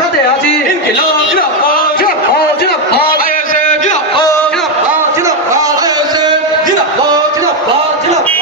সাথে আছি ইনকিলাব জিন্দাবাদ জিন্দাবাদ জিন্দাবাদ আইএসএফ জিন্দাবাদ জিন্দাবাদ আইএসএফ জিন্দাবাদ জিন্দাবাদ জিন্দাবাদ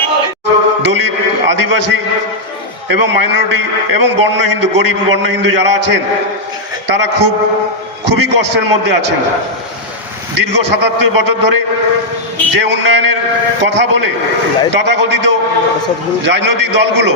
দলিত, আদিবাসী এবং মাইনরিটি এবং বর্ণ হিন্দু, গরিব বর্ণ হিন্দু যারা আছেন তারা খুবই কষ্টের মধ্যে আছেন। দীর্ঘ ৭৭ বছর ধরে যে উন্নয়নের কথা বলে তথাকথিত রাজনৈতিক দলগুলো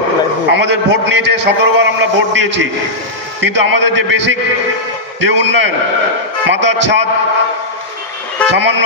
আমাদের ভোট নিয়েছে, ১৭ বার আমরা ভোট দিয়েছি, কিন্তু আমাদের যে বেসিক যে উন্নয়ন, মাথার ছাদ, সামান্য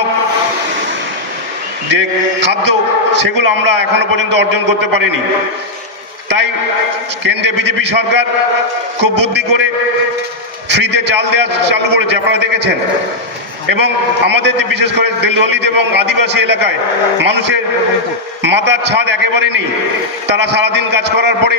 যে খাদ্য, সেগুলো আমরা এখনো পর্যন্ত অর্জন করতে পারিনি। তাই কেন্দ্রে বিজেপি সরকার খুব বুদ্ধি করে ফ্রিতে চাল দেওয়া চালু করেছে, আপনারা দেখেছেন। এবং আমাদের যে বিশেষ করে দলিত এবং আদিবাসী এলাকায় মানুষের মাথার ছাদ একেবারে নেই। তারা সারাদিন কাজ করার পরে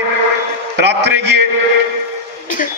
রাত্রে গিয়ে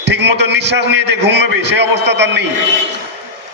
ঠিকমতো নিঃশ্বাস নিয়ে যে ঘুমাবে সে অবস্থা তার নেই।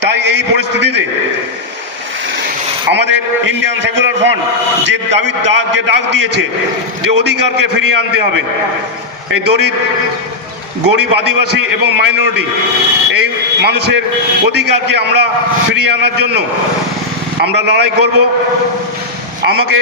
তাই এই পরিস্থিতিতে আমাদের ইন্ডিয়ান সেকুলার ফ্রন্ট যে ডাক দিয়েছে যে অধিকারকে ফিরিয়ে আনতে হবে, এই দলিত, গরিব, আদিবাসী এবং মাইনরিটি এই মানুষের অধিকারকে আমরা ফিরিয়ে আনার জন্য আমরা লড়াই করব। আমাকে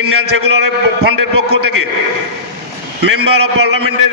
ইন্ডিয়ান সেকুলার ফ্রন্টের পক্ষ থেকে মেম্বার অফ পার্লামেন্টের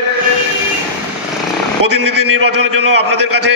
প্রতিনিধি নির্বাচনের জন্য আপনাদের কাছে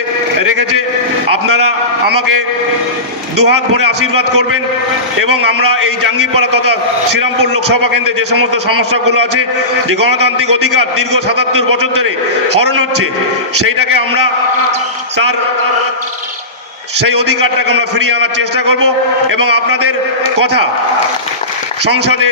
রেখেছে। আপনারা আমাকে দুহাত ভরে আশীর্বাদ করবেন এবং আমরা এই জাঙ্গিপাড়া তথা শ্রীরামপুর লোকসভা কেন্দ্রে যে সমস্ত সমস্যাগুলো আছে, যে গণতান্ত্রিক অধিকার দীর্ঘ ৭৭ বছর ধরে হরণ হচ্ছে, সেইটাকে আমরা সেই অধিকারটাকে আমরা ফিরিয়ে আনার চেষ্টা করব এবং আপনাদের কথা সংসদে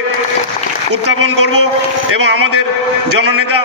উত্থাপন করব এবং আমাদের জননেতা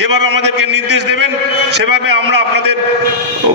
যেভাবে আমাদেরকে নির্দেশ দেবেন সেভাবে আমরা আপনাদের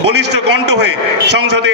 বলিষ্ঠ কণ্ঠ হয়ে সংসদে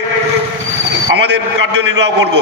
আমাদের কার্যনির্বাহ করব।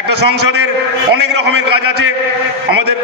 একটা সংসদের অনেক রকমের কাজ আছে, আমাদের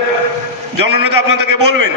জননেতা আপনাদেরকে বলবেন।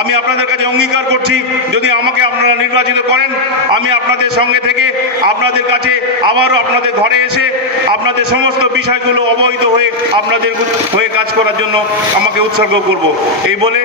আমি আপনাদের কাছে অঙ্গীকার করছি, যদি আমাকে আপনারা নির্বাচিত করেন, আমি আপনাদের সঙ্গে থেকে আপনাদের কাছে আবারও আপনাদের ঘরে এসে আপনাদের সমস্ত বিষয়গুলো অবহিত হয়ে আপনাদের হয়ে কাজ করার জন্য আমাকে উৎসর্গ করব। এই বলে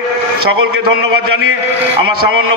সকলকে ধন্যবাদ জানিয়ে আমার সামান্য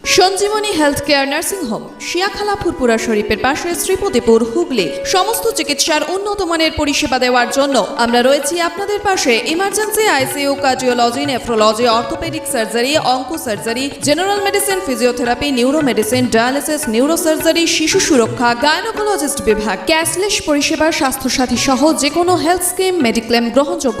Sanjeevani health care nursing home, Siakhala Furfura শরীফের পাশে, শ্রীপতিপুর, হুগলি। সমস্ত চিকিৎসার উন্নত মানের পরিষেবা দেওয়ার জন্য আমরা রয়েছি আপনাদের পাশে। Emergency, ICU, cardiology, nephrology, orthopaedic surgery, onco surgery, general medicine, physiotherapy, neuro medicine, dialysis, neuro surgery, শিশু সুরক্ষা, গাইনোকোলজিস্ট বিভাগ, ক্যাশলেস পরিষেবা, স্বাস্থ্যসাথী সহ যে কোনো হেলথ স্কিম, মেডিক্লেম গ্রহণযোগ্য।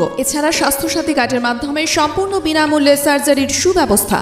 এছাড়া স্বাস্থ্যসাথী কার্ডের মাধ্যমে সম্পূর্ণ বিনামূল্যে সার্জারির সুব্যবস্থা।